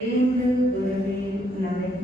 इंद्र गुरवे नमः।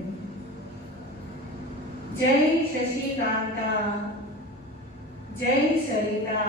जय शशिकांता, जय सरिता,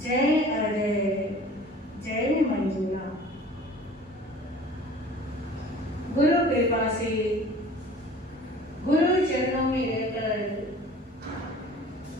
जय अजय, जय मंजुला। गुरु कृपा से गुरु चरणों में रहकर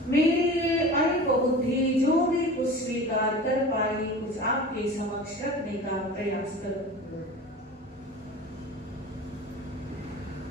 मेरी अल्प बुद्धि जो भी कुछ स्वीकार कर पाई, कुछ आपके समक्ष रखने का प्रयास करो।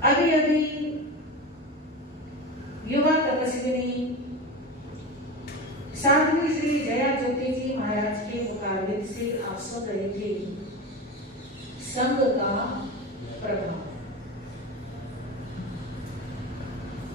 अभी अभी युवा तपस्विनी साध्वी श्री जया ज्योति जी महाराज के मुखारबिंद से आप सुन रहे थे संग का प्रभाव,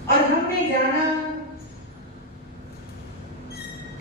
और हमने जाना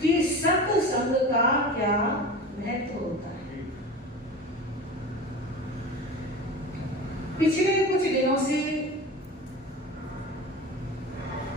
कि सत्संग का क्या महत्व होता है। पिछले कुछ दिनों से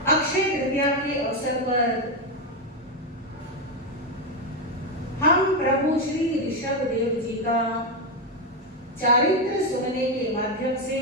अक्षय तृतीया के अवसर पर हम प्रभु श्री ऋषभ देव जी का चारित्र सुनने के माध्यम से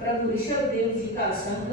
प्रभु ऋषभ देव जी का संग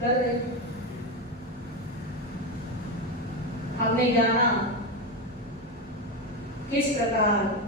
कर रहे थे। हमने जाना किस प्रकार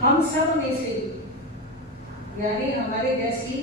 हम सब में से, यानी हमारे जैसी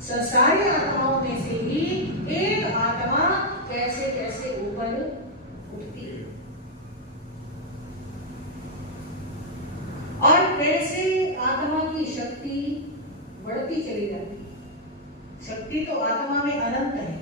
संसारी आत्माओं में से ही एक आत्मा कैसे कैसे ऊपर उठती है और कैसे आत्मा की शक्ति बढ़ती चली जाती है। शक्ति तो आत्मा में अनंत है,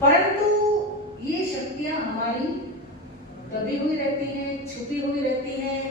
परंतु ये शक्तियां हमारी दबी हुई रहती हैं, छुपी हुई रहती हैं,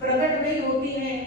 प्रकट नहीं होती हैं।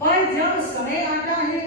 और जब समय आता है,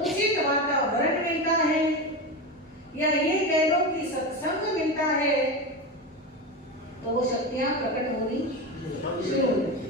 उचित वातावरण मिलता है, या ये कह लो कि सत्संग मिलता है, तो वो शक्तियां प्रकट होनी शुरू हो जाती।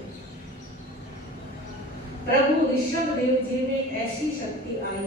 प्रभु ऋषभ देव जी में ऐसी शक्ति आई,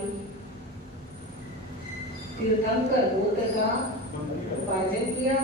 तीर्थंकर गोत्र का उपार्जन किया,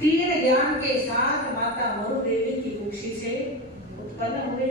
तीन ज्ञान के साथ माता मरु देवी की कुक्षी से उत्पन्न हुए,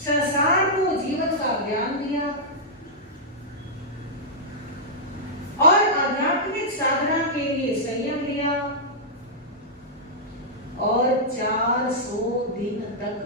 संसार को जीवन का ज्ञान दिया और आध्यात्मिक साधना के लिए संयम लिया, और 400 दिन तक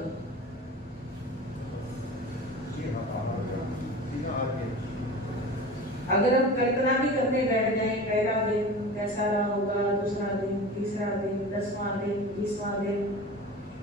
अगर हम कल्पना भी करने बैठ जाए, पहला दिन कैसा रहा होगा, दूसरा दिन, तीसरा दिन, 10वां दिन, 20वां दिन,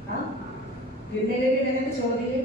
हाँ गिनने में भी मैंने तो छोड़ दिए।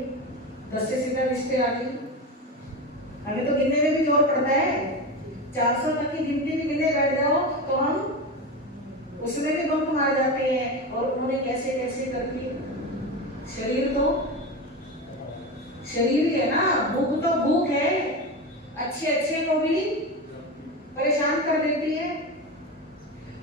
10 से सीधा रिश्ते आ गई, हमें तो गिनने में भी जोर पड़ता है। 400 तक की गिनती भी गिनने बैठ जाओ तो हम उसमें भी बंक मार जाते हैं। और उन्होंने कैसे कैसे करके शरीर है ना, भूख तो भूख है, अच्छे को भी परेशान कर देती है,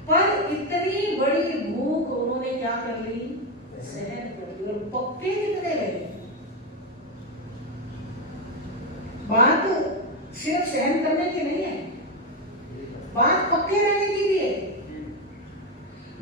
पर इतनी बड़ी भूख उन्होंने क्या कर ली, सहन कर ली। और पक्के कितने रहे, बात सिर्फ सहन करने की नहीं है, बात पक्के रहने की भी है।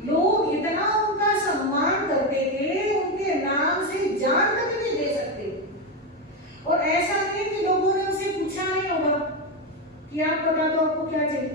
लोग इतना उनका सम्मान करते थे, उनके नाम से जान तक नहीं दे सकते। और ऐसा नहीं कि लोगों ने उनसे पूछा नहीं होगा कि आप बता दो आपको क्या चाहिए,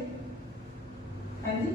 हाँ जी,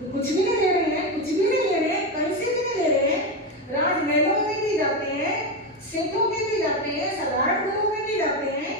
तो कुछ भी नहीं ले रहे हैं, कुछ भी नहीं ले रहे हैं, कहीं से भी नहीं ले रहे हैं। राजमहलों में भी जाते हैं, सेठों में भी जाते हैं, साधारण घरों में भी जाते हैं,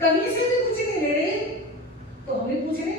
कहीं से भी कुछ नहीं ले रहे। तो हम भी पूछ रहे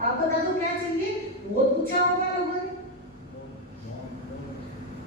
आप बता दो क्या चाहिए, बहुत पूछा होगा लोगों ने,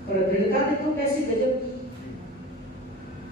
और दृढ़ता देखो कैसी गजब की,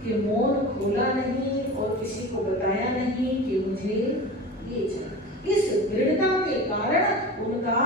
कि मौन खोला नहीं और किसी को बताया नहीं कि मुझे ये चाहिए। इस दृढ़ता के कारण उनका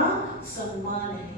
सम्मान है।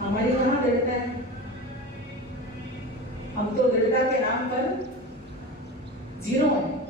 हमारी कहाँ दृढ़ता है, हम तो दृढ़ता के नाम पर जीरो है।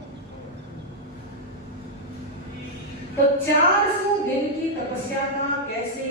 तो 400 दिन की तपस्या का कैसे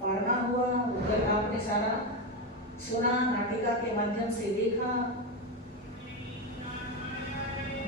पारना हुआ, जब आपने सारा सुना, नाटिका के माध्यम से देखा।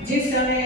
जिस समय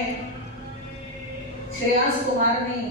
श्रेयांश कुमार ने,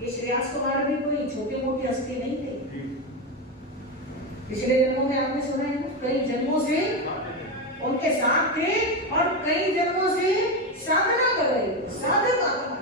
ये श्रेयांश कुमार भी कोई छोटी मोटी हस्ती नहीं थे। पिछले जन्मों में आपने सुना है ना, कई जन्मों से उनके साथ थे और कई जन्मों से साधना कर रहे थे, साधक आत्मा।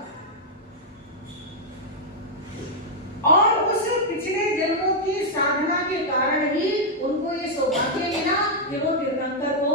और उस पिछले जन्मों की साधना के कारण ही उनको ये सौभाग्य मिला कि वो तीर्थंकर को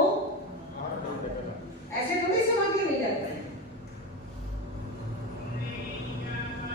ऐसे थोड़ी सौभाग्य मिल जाता है।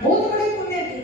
बहुत बड़े पुण्य थे।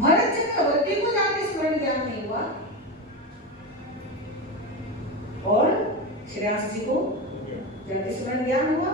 भरत चक्रवर्ती को जाके स्मरण ज्ञान नहीं हुआ और श्रेयांश जी को जाके स्मरण ज्ञान हुआ।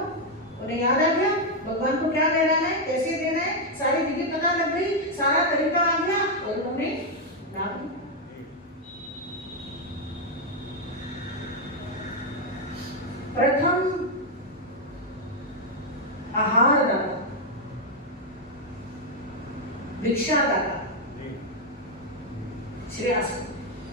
उन्हें याद आ गया भगवान को क्या देना है, कैसे देना है, सारी विधि पता लग गई, सारा तरीका आ गया और उन्होंने नाम दिया। प्रथम आहार दाता, भिक्षा दाता श्रेयांश।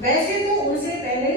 वैसे तो उनसे पहले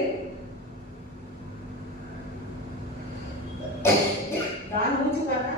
दान हो चुका था,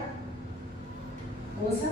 कौन सा?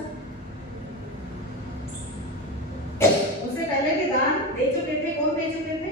उनसे पहले भी दान दे चुके थे। कौन दे चुके थे?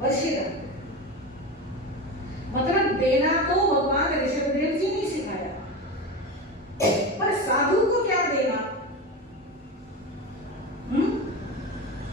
वर्षिदा। मतलब देना तो भगवान ऋषभदेव जी ने सिखाया, पर साधु को क्या देना,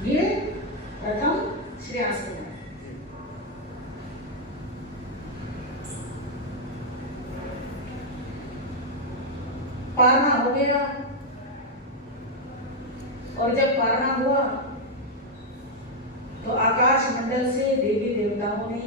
ये प्रथम श्रेयांश ने। पारना हो गया और जब पारना हुआ तो आकाश मंडल से देवी देवताओं ने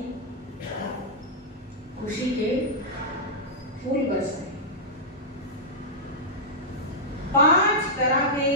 खुशी के फूल बरसाए। 5 तरह के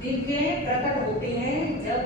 दिव्य प्रकट होते हैं जब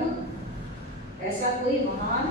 ऐसा कोई महान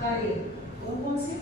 कार्य। कौन कौन से?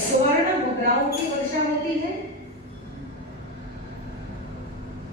स्वर्ण मुद्राओं की वर्षा होती है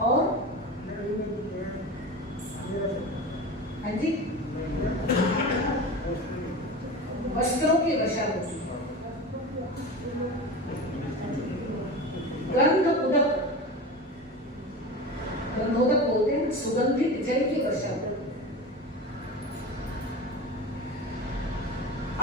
और हाँ जी वस्त्रों की वर्षा होती है। गंध उदक, गंधोदक बोलते हैं, सुगंधित जल की वर्षा होती है।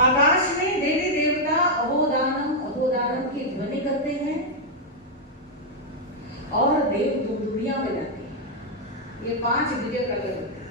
आकाश में देवी देवता अहोदानम अहोदानम की ध्वनि करते हैं और देव दुंदुभियां बजाते हैं। ये 5 दिव्य प्रकट होते हैं।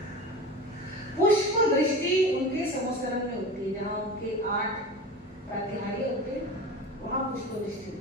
पुष्प दृष्टि उनके समोसरण में होती है, जहां उनके 8 प्रातिहार्य होते हैं वहां पुष्प दृष्टि।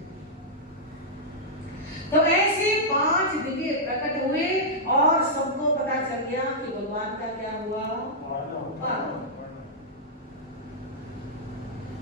तो ऐसे 5 दिव्य प्रकट हुए और सबको पता चल गया कि भगवान का क्या हुआ,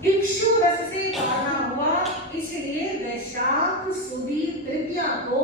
इक्षु रस से पारना हुआ। इसलिए वैशाख सुदी तृतीया को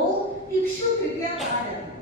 इक्षु तृतीया कहा जाता है।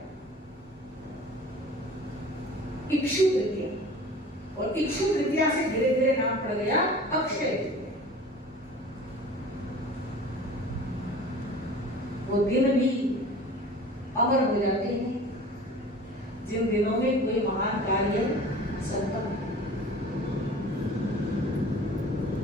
इक्षु तृतीया, और इक्षु तृतीया से धीरे धीरे नाम पड़ गया अक्षय तृतीया। वो दिन भी अमर हो जाते हैं जिन दिनों में कोई महान कार्य संपन्न।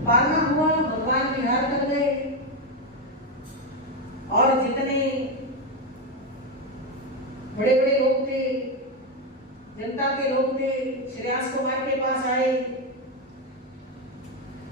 पालना हुआ, भगवान विहार कर गए और जितने बड़े बड़े लोग थे, जनता के लोग थे, श्रेयांश कुमार के पास आए,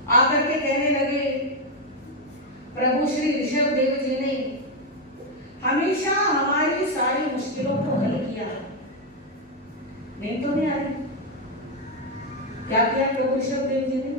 आकर के कहने लगे प्रभु श्री ऋषभदेव जी ने हमेशा हमारी सारी मुश्किलों को हल किया। नींद तो नहीं आ रही? क्या किया प्रभु ऋषभदेव जी ने?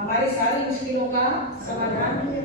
हमारी सारी मुश्किलों का समाधान किया।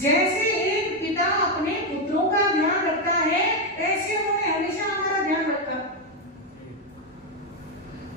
जैसे एक पिता अपने पुत्रों का ध्यान रखता है, ऐसे उन्होंने हमेशा हमारा ध्यान रखा।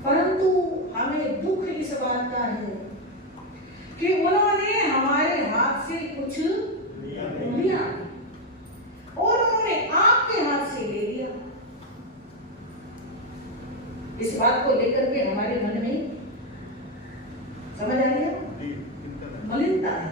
परंतु हमें दुख इस बात का है कि उन्होंने हमारे हाथ से कुछ लिया और उन्होंने आपके हाथ से ले लिया। इस बात को लेकर के हमारे मन में समझ आ गया, मलिनता है,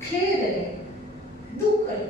खेद है, दुख है।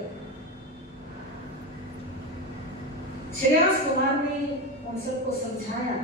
श्रेयास कुमार ने उन सबको समझाया,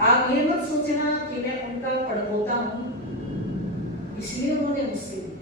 आप ये मत सोचना कि मैं उनका पड़पोता हूं इसलिए उन्होंने मुझसे ली,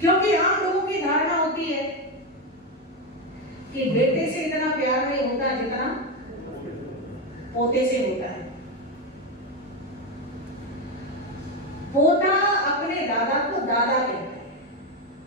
क्योंकि आम लोगों की धारणा होती है कि बेटे से इतना प्यार नहीं होता जितना पोते से होता है। पोता अपने दादा को दादा कहता है,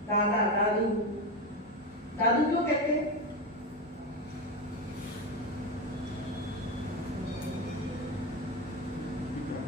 दादा दादू, दादू क्यों कहते हैं?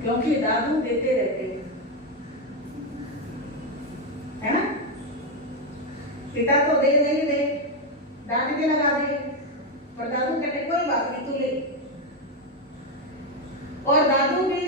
क्योंकि दादू देते रहते हैं, है ना? पिता तो दे नहीं दे, डांट के लगा दे, पर दादू कहते कोई बात नहीं तू ले। और दादू भी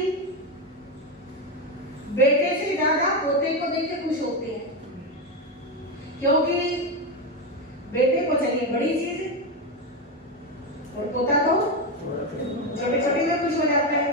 बेटे से ज्यादा पोते को देख के खुश होते हैं, क्योंकि बेटे को चाहिए बड़ी चीज और पोता तो छोटे छोटे में खुश हो जाता है।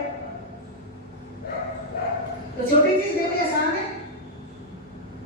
तो छोटी चीज देनी आसान है,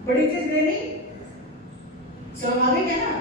बड़ी चीज देनी स्वाभाविक है ना।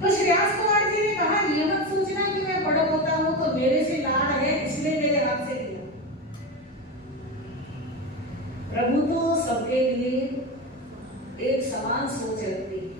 तो श्रेयास कुमार जी ने कहा ये मत सोचना कि मैं बड़ा होता हूं तो मेरे से लाड है इसलिए मेरे हाथ से लिया। प्रभु तो सबके लिए एक समान सोच रखती है,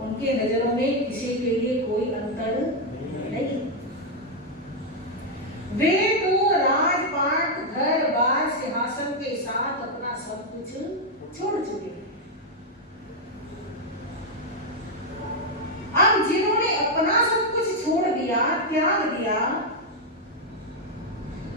उनके नजरों में किसी के लिए कोई अंतर नहीं। वे तो राजपाट घर बार सिंहासन के साथ अपना सब कुछ छोड़ चुके हैं। अब जिन्होंने अपना सब कुछ छोड़ दिया, त्याग दिया,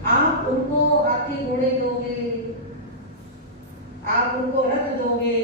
आप उनको हाथी घोड़े दोगे, आप उनको रथ दोगे,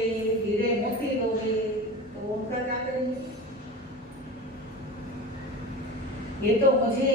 हीरे मोती दोगे, तो उनका क्या करेंगे? ये तो मुझे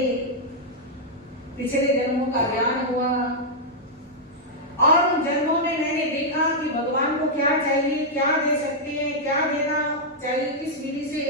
पिछले जन्मों का ज्ञान हुआ और उन जन्मों में मैंने देखा कि भगवान को क्या चाहिए, क्या दे सकते हैं, क्या देना चाहिए, किस विधि से,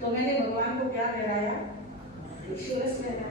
तो मैंने भगवान को क्या कराया? ईश्वरस कराया।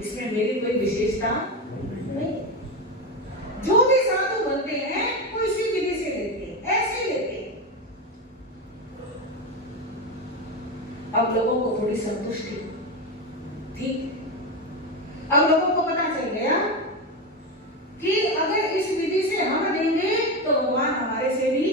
इसमें मेरी कोई विशेषता नहीं। जो भी साधु बनते हैं वो इसी विधि से लेते हैं, ऐसे लेते हैं। अब लोगों को थोड़ी संतुष्टि, ठीक, अब लोगों को पता चल गया कि अगर इस विधि से हम देंगे तो भगवान हमारे से भी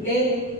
लेंगे।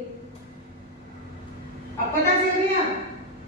अब पता चल गया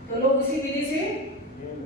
तो लोग उसी विधि से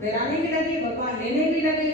दिलाने भी लगे, भगवान लेने भी लगे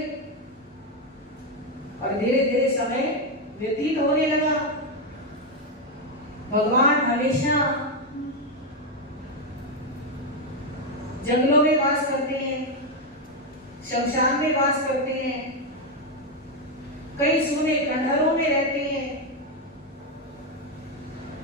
और धीरे धीरे समय व्यतीत होने लगा। भगवान हमेशा जंगलों में वास करते हैं, शमशान में वास करते हैं, कई सूने खंडहरों में रहते हैं,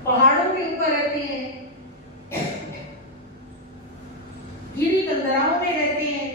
पहाड़ों के ऊपर रहते हैं, गिरी कंदराओं में रहते हैं।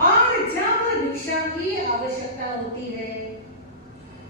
और जब भिक्षा की आवश्यकता होती है,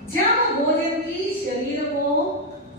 जब भोजन की शरीर को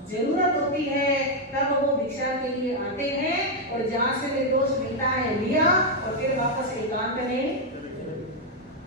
जरूरत होती है, तब वो भिक्षा के लिए आते हैं और जहां से निर्दोष मिलता है लिया और फिर वापस एकांत में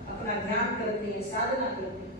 अपना ध्यान करते हैं, साधना करते हैं।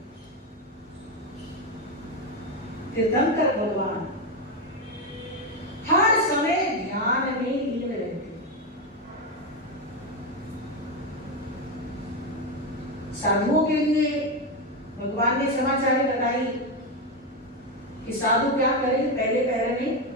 तीर्थंकर भगवान हर समय ध्यान में लीन रहते हैं। साधुओं के लिए भगवान ने समाचारी बताई कि साधु क्या करें? पहले पहरे में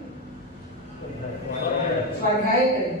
स्वाध्याय करें,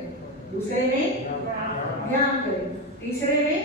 दूसरे में ध्यान करें, तीसरे में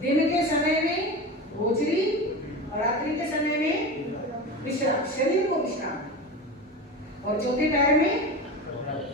दिन के समय में भोजरी और रात्रि के समय में विश्राम, शरीर को विश्राम, और चौथे पैर में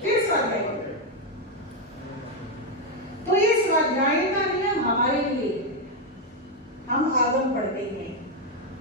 फिर स्वाध्याय करें। तो ये स्वाध्याय का नियम हमारे लिए, हम आगम पढ़ते हैं,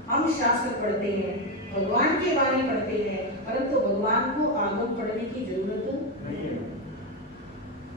हम शास्त्र पढ़ते हैं, भगवान की वाणी पढ़ते हैं, परंतु भगवान को आगम पढ़ने की जरूरत नहीं है।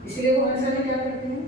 इसलिए वो हर समय क्या करते हैं?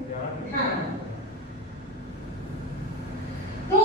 ध्यान। तो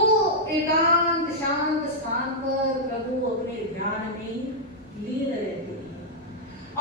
एकांत शांत स्थान पर प्रभु अपने ध्यान में लीन रहते हैं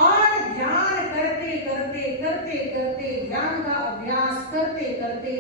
और ध्यान करते करते करते करते ध्यान का अभ्यास करते करते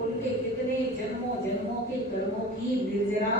उनके कितने जन्मों जन्मों के कर्म कर्मों की निर्जरा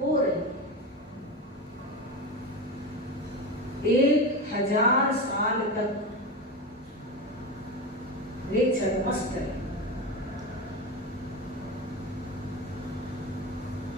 हो रही। 1000 साल तक वे छदमस्त रहे।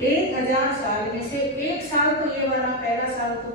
1000 साल में से 1 साल तो ये वाला पहला साल तो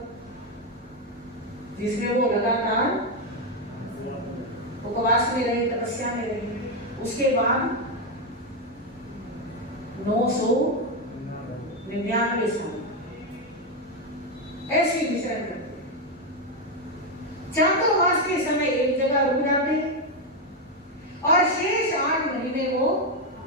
जिसमें वो लगातार उपवास में रहे, तपस्या में रहे। उसके बाद 999 साल ऐसे विचरण करते। चातुर्मास के समय एक जगह रुक जाते और शेष 8 महीने वो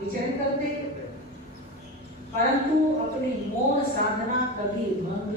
विचरण करते, परंतु अपनी मौन साधना कभी भंग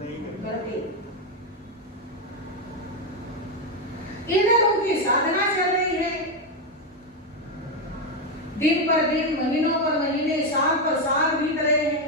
नहीं करते। इधर उनकी साधना चल रही है, दिन पर दिन, महीनों पर महीने, साल पर साल बीत रहे हैं।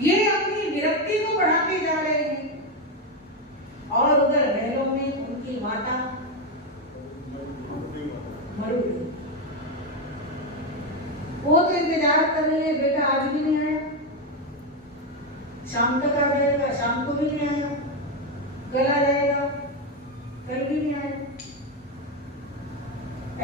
ये अपनी विरक्ति को बढ़ाते जा रहे हैं और उधर महलों में उनकी माता मर गई। वो तो इंतजार कर रहे हैं, बेटा आज भी नहीं आया, शाम तक आ जाएगा, शाम को भी नहीं आएगा, कल आ जाएगा, कल भी नहीं आएगा।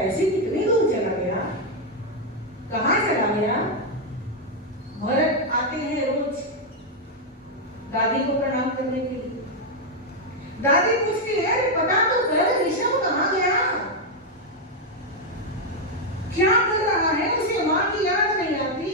ऐसे कितनी दूर चला गया, कहाँ चला गया। भरत आते हैं रोज दादी को प्रणाम करने के लिए। दादी पूछती है, पता तो कर ऋषभ कहाँ गया, क्या कर रहा है, उसे माँ की याद नहीं आती।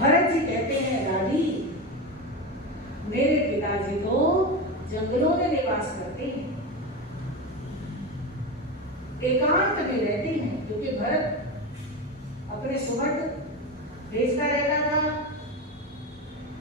भरत जी कहते हैं, दादी मेरे पिताजी तो जंगलों में निवास करते हैं, एकांत में रहते हैं, क्योंकि भरत अपने सुमट भेजता रहता था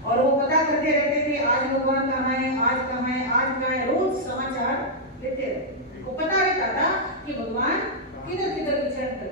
और वो पता करते रहते थे आज भगवान कहाँ है, आज कहाँ है, आज कहाँ है, रोज समाचार लेते रहते। वो पता रहता था कि भगवान किधर किधर विचरण कर।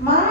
माँ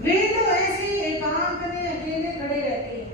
वे तो ऐसे एकांत में अकेले खड़े रहते हैं,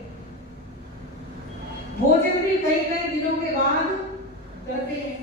भोजन भी कई कई दिनों के बाद करते हैं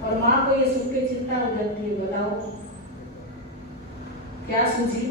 और माँ को ये सुन के चिंता हो जाती है, बताओ क्या सूझी।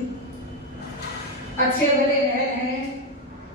अच्छे भले महल हैं,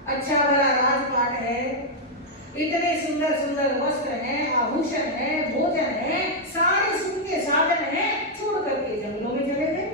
अच्छा भला राजपाट है, इतने सुंदर सुंदर वस्त्र हैं, आभूषण है, भोजन है, सारे सुख के साधन हैं, छोड़ करके जंगलों में चले गए।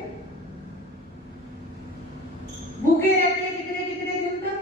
भूखे रहते कितने कितने दिन तक।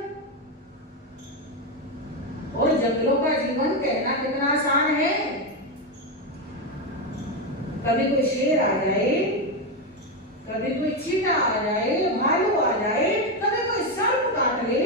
और जंगलों का जीवन कहना कितना आसान है। कभी कोई शेर आ जाए, कभी कोई चीता आ जाए, भालू आ जाए, कभी कोई सर्प काट ले,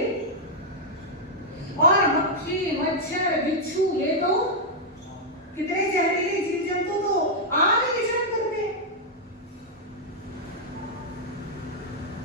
और मक्खी मच्छर बिच्छू, ये तो कितने जहरीले जीव जंतु तो आम ही विचरण करते हैं।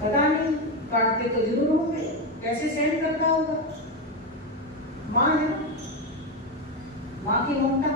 पता नहीं काटते तो जरूर होंगे, कैसे सहन करता होगा। माँ है, माँ की ममता।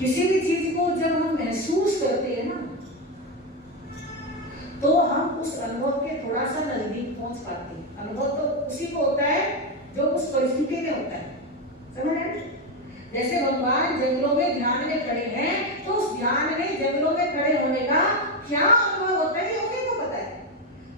किसी भी चीज को जब हम महसूस करते हैं ना, तो हम उस अनुभव के थोड़ा सा नजदीक पहुंच पाते हैं। अनुभव तो उसी को होता है जो उस परिस्थिति में होता है, समझ रहे हैं। जैसे भगवान जंगलों में ध्यान में खड़े हैं, तो उस ध्यान में जंगलों में खड़े होने का क्या अनुभव होता है उन्हीं को पता है।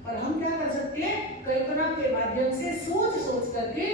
पर हम क्या कर सकते हैं, कल्पना के माध्यम से सोच सोच करके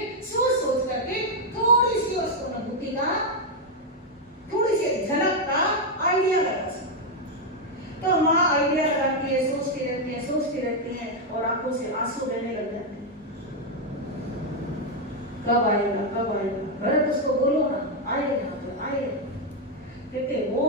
थोड़ी सी उस अनुभूति का, थोड़ी सी झलक का आइडिया लगा सकते। तो माँ आइडिया लगाती है, सोचती रहती है और आंखों से आंसू बहने लग जाते हैं। कब आएगा, कब आएगा, भरत उसको बोलो ना, आएगा तो आएगा। कहते वो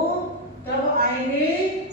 तब आएंगे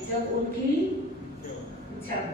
जब उनकी इच्छा हो।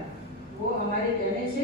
वो हमारे कहने से,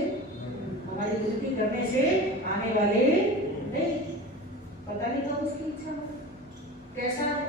हमारी विनती करने से आने वाले नहीं। पता नहीं कब उसकी इच्छा हो, कैसा है।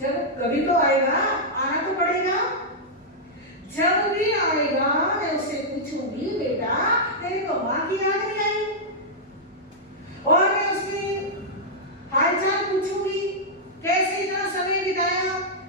जब कभी तो आएगा, आना तो पड़ेगा। जब भी आएगा मैं उससे पूछूंगी, बेटा तेरे को माँ की याद नहीं आई, और मैं उसके हालचाल पूछूंगी, कैसे इतना समय बिताया,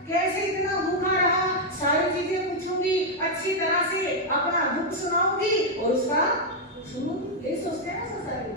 कैसे इतना भूखा रहा, सारी चीजें पूछूंगी, अच्छी तरह से अपना दुख सुनाऊंगी और उसका सुनूंगी। ये सोचते हैं ना सारे,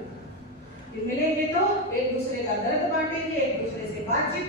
मिलेंगे तो एक दूसरे का दर्द बांटेंगे, एक दूसरे से बातचीत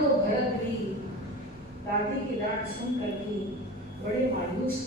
तो भरत भी दादी की डांट सुन करके बड़े मायूस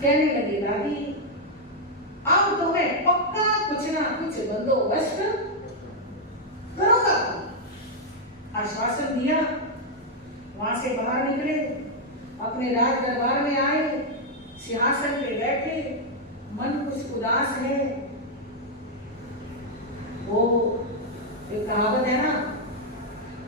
कहने लगे, दादी अब तो मैं पक्का कुछ ना कुछ बंदोबस्त करूंगा। आश्वासन दिया, वहां से बाहर निकले, अपने राज दरबार में आए, सिंहासन पे बैठे, मन कुछ उदास है। वो एक कहावत है ना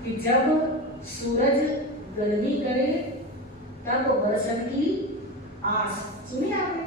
कि जब सूरज गर्मी करे तब बरसन की आस, सुनिए आपने?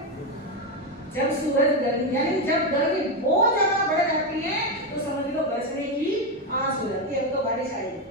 जब सूरज गर्मी यानी जब गर्मी बहुत ज्यादा बढ़ जाती है तो समझ लो बरसने की आस हो जाती है, अब तो बारिश आएगी।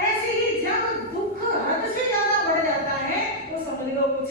ऐसे ही जब दुख हद से ज्यादा बढ़ जाता है तो समझ लो कुछ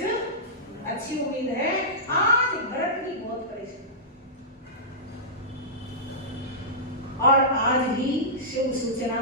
अच्छी उम्मीद है। आज भरत की बहुत परेशानी और आज भी शुभ सूचना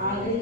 आ गई।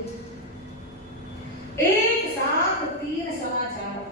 एक साथ 3 समाचार।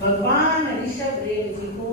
भगवान ऋषभ देव जी को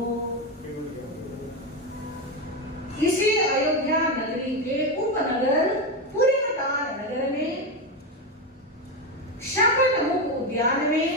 इसी अयोध्या नगरी के उपनगर पुरीमतान नगर में शकटमुख उद्यान में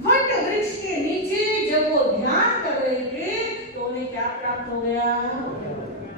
वट वृक्ष के नीचे जब वो ध्यान कर रहे थे तो उन्हें क्या प्राप्त हो गया?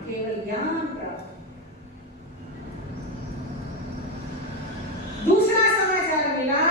केवल ज्ञान प्राप्त। दूसरा समाचार मिला,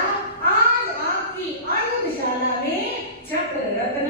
आज आपकी आयुधशाला में चक्र रत्न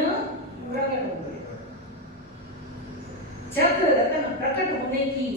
प्रकट हो गए। चक्र रत्न प्रकट होने की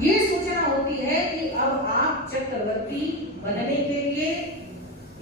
ये सूचना होती है कि अब आप चक्रवर्ती बनने के लिए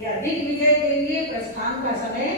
या दिग्विजय के लिए प्रस्थान का समय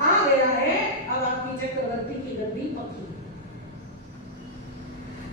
आ गया है। अब आपकी चक्रवर्ती की गद्दी पक्की।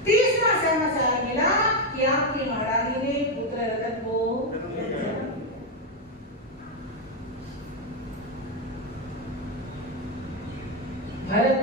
तीसरा समाचार मिला कि आपकी महारानी ने पुत्र रतन को भरत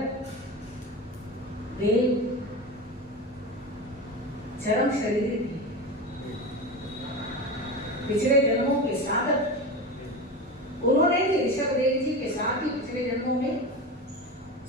देव चरम शरीर थे, पिछले जन्मों के साधक। उन्होंने ऋषभ देव जी के साथ ही पिछले जन्मों में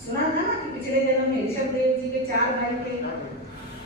सुना था ना कि पिछले जन्म में ऋषभ देव जी के 4 भाई थे,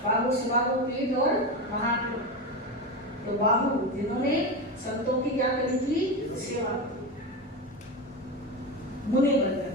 बाहु, सुबाहु, पीठ और महात्म। तो बाहु जिन्होंने संतों की क्या करी थी? सेवा, मुनि बनकर।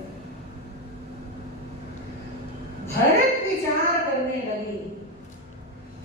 भरत विचार करने लगे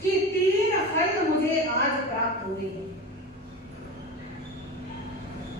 कि 3 फल मुझे आज प्राप्त हुए।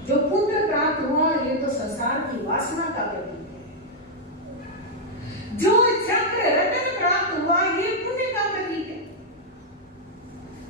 जो पुत्र प्राप्त हुआ ये तो संसार की वासना का प्रतीक है। जो चक्र रत्न प्राप्त हुआ ये पुण्य का प्रतीक है।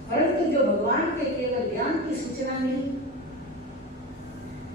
परंतु जो भगवान के केवल ज्ञान की सूचना मिली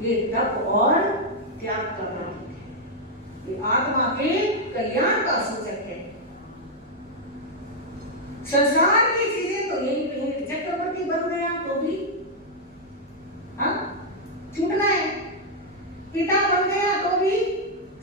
ये तप और त्याग का प्रतीक है। ये आत्मा के कल्याण का सूचक है। संसार की चीजें तो यही कहेंगे, चक्रवर्ती बन गया तो भी छूटना है, पिता बन गया तो भी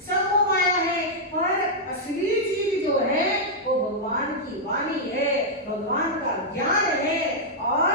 सब हो पाया है। पर असली चीज जो है वो भगवान की वाणी है, भगवान का ज्ञान है। और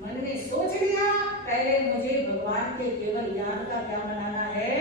मन में सोच लिया पहले मुझे भगवान के केवल ज्ञान का क्या मनाना है?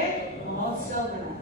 महोत्सव मनाना।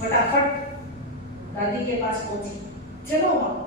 फटाफट दादी के पास पहुंची, चलो वहां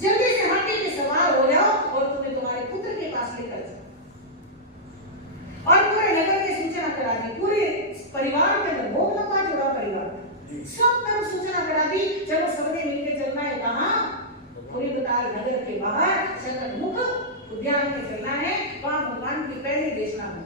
जल्दी से हाथी पे सवार हो जाओ और तुम्हें तुम्हारे पुत्र के पास लेकर जाओ। और पूरे नगर में सूचना करा दी, पूरे परिवार के अंदर, बहुत लंबा चौड़ा परिवार, सब तरफ सूचना करा दी। चलो सबने मिलकर चलना है कहाँ? पुरीमताल नगर के बाहर शकटमुख उद्यान में चलना है, वहां भगवान की पहली देशना हो।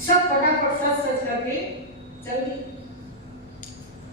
सब फटाफट सच सच करके चल गई।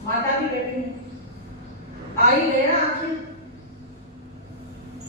माता भी बैठी है, आ ही गया आखिर।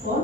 कौन?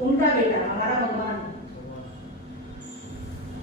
उनका बेटा, हमारा भगवान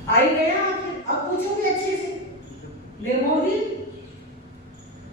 आ ही गया आखिर। अब पूछोगे अच्छे से, निर्मोही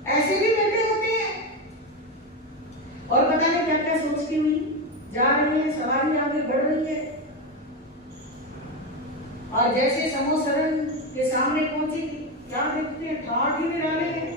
ऐसे भी बैठे होते हैं और पता नहीं क्या क्या सोचती हुई जा रही है, सवारी आगे बढ़ रही है। और जैसे समोसरन के सामने पहुंची क्या देखते हैं? ठाठ ही निराले हैं।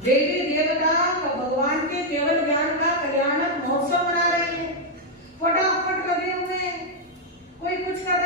देवी देवता का भगवान के केवल ज्ञान का कल्याणक महोत्सव मना रहे हैं। फटाफट लगे हुए हैं, कोई कुछ कर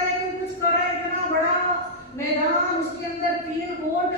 उसके अंदर 3 कोट,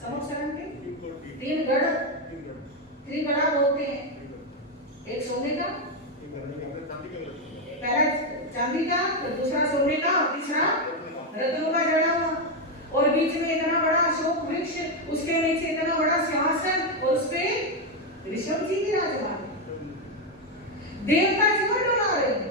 समोसरन के 3 गढ़, त्रिगढ़ा बोलते हैं। एक सोने का, पहला चांदी का, फिर दूसरा सोने का और तीसरा रत्नों का जड़ा हुआ, और बीच में इतना बड़ा अशोक वृक्ष, उसके नीचे इतना बड़ा सिंहासन और उस पे ऋषभ जी विराजमान है। देवता जीवन डुला रहे हैं,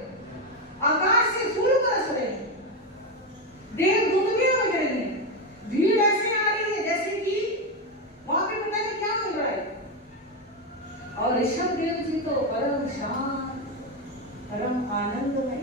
आकाश से फूल बरस रहे हैं, देवदूत भी हो रहे हैं, भीड़ ऐसे आ रही है जैसे कि वहां पे पता नहीं क्या मिल रहा है। और ऋषभ देव जी तो परम शांत, परम आनंदमय।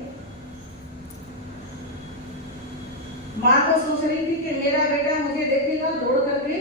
माँ तो सोच रही थी कि मेरा बेटा मुझे देखेगा, दौड़ करके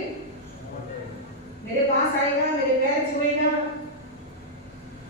मेरे पास आएगा, मेरे पैर छुएगा,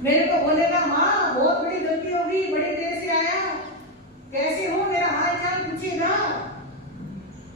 मेरे को बोलेगा माँ बहुत बड़ी गलती हो गई, बड़ी देर से आया, कैसे हो, मेरा हाल चाल पूछेगा।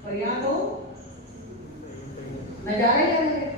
पर यहाँ तो नजारा ही अलग है।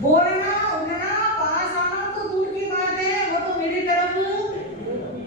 बोलना उठना पास आना तो दूर की बात है, वो तो मेरी तरफ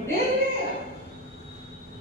देख रहे।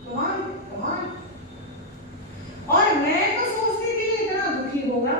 कमाल कमाल। और मैं तो सोचती थी इतना दुखी होगा,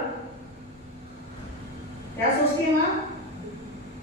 क्या सोचती है माँ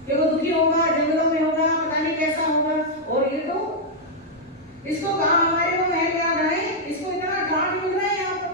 कि वो दुखी होगा, जंगलों में होगा, पता नहीं कैसा होगा। और ये तो इसको कहा हमारे को महल याद आए, इसको इतना डांट मिल रहा है यहाँ पर।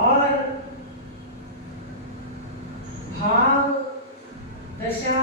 और भाव दशा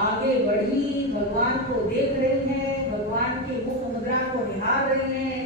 आगे बढ़ी, भगवान को देख रही है, भगवान के मुख मुद्रा को निहार रही है,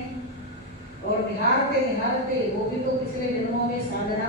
और निहारते निहारते वो भी तो पिछले जन्मों में साधना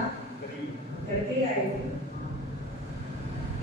करके आए थे।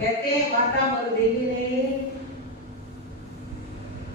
कहते हैं माता मरु देवी ने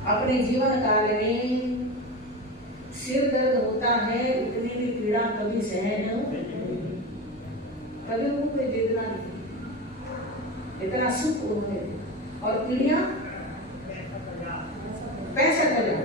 अपने जीवन काल में सिर दर्द होता है, इतनी भी पीड़ा कभी सहन, कभी उनको कोई वेदना नहीं, इतना सुख उन्होंने, और पीड़ियां 65,000,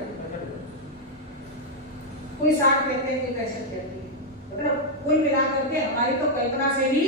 कोई 60 कहते हैं, कोई 65 कहते हैं, मतलब कोई मिला करके हमारी तो कल्पना से भी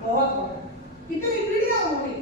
बहुत इतनी पीड़ियां होंगी।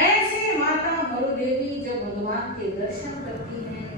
ऐसे माता मरु देवी जब भगवान के दर्शन करती हैं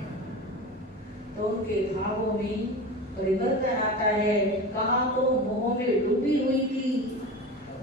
तो उनके भावों में परिवर्तन आता है। कहाँ तो मोह में डूबी हुई थी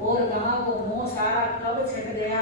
और कहाँ वो मोह सारा कब छट गया,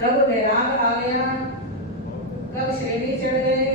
कब वैराग आ गया, कब श्रेणी चढ़ गए,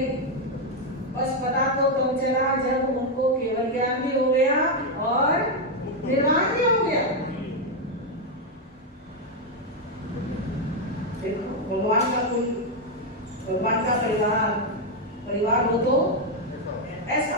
बस पता तो तब चला जब उनको केवल ज्ञान भी हो गया और निर्वाण भी हो गया। देखो भगवान का कोई, भगवान का परिवार हो तो ऐसा।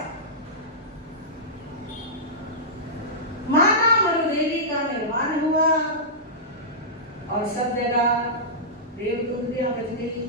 माता मरु देवी का निर्माण हुआ और सब जगह देवदूतियां बज गई।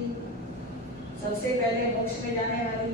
सबसे पहले मोक्ष में जाने वाली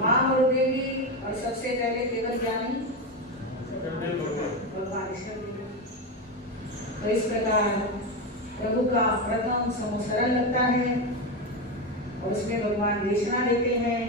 मां मरु देवी और सबसे पहले केवल ज्ञानी भगवान ईश्वर। तो इस प्रकार प्रभु का प्रथम समोसरन लगता है और उसमें भगवान देशना देते हैं,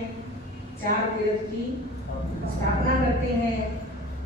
4 तीर्थ की स्थापना करते हैं।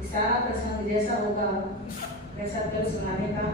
सारा प्रसंग जैसा होगा वैसा कल सुनाने का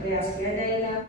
प्रयास किया जाएगा।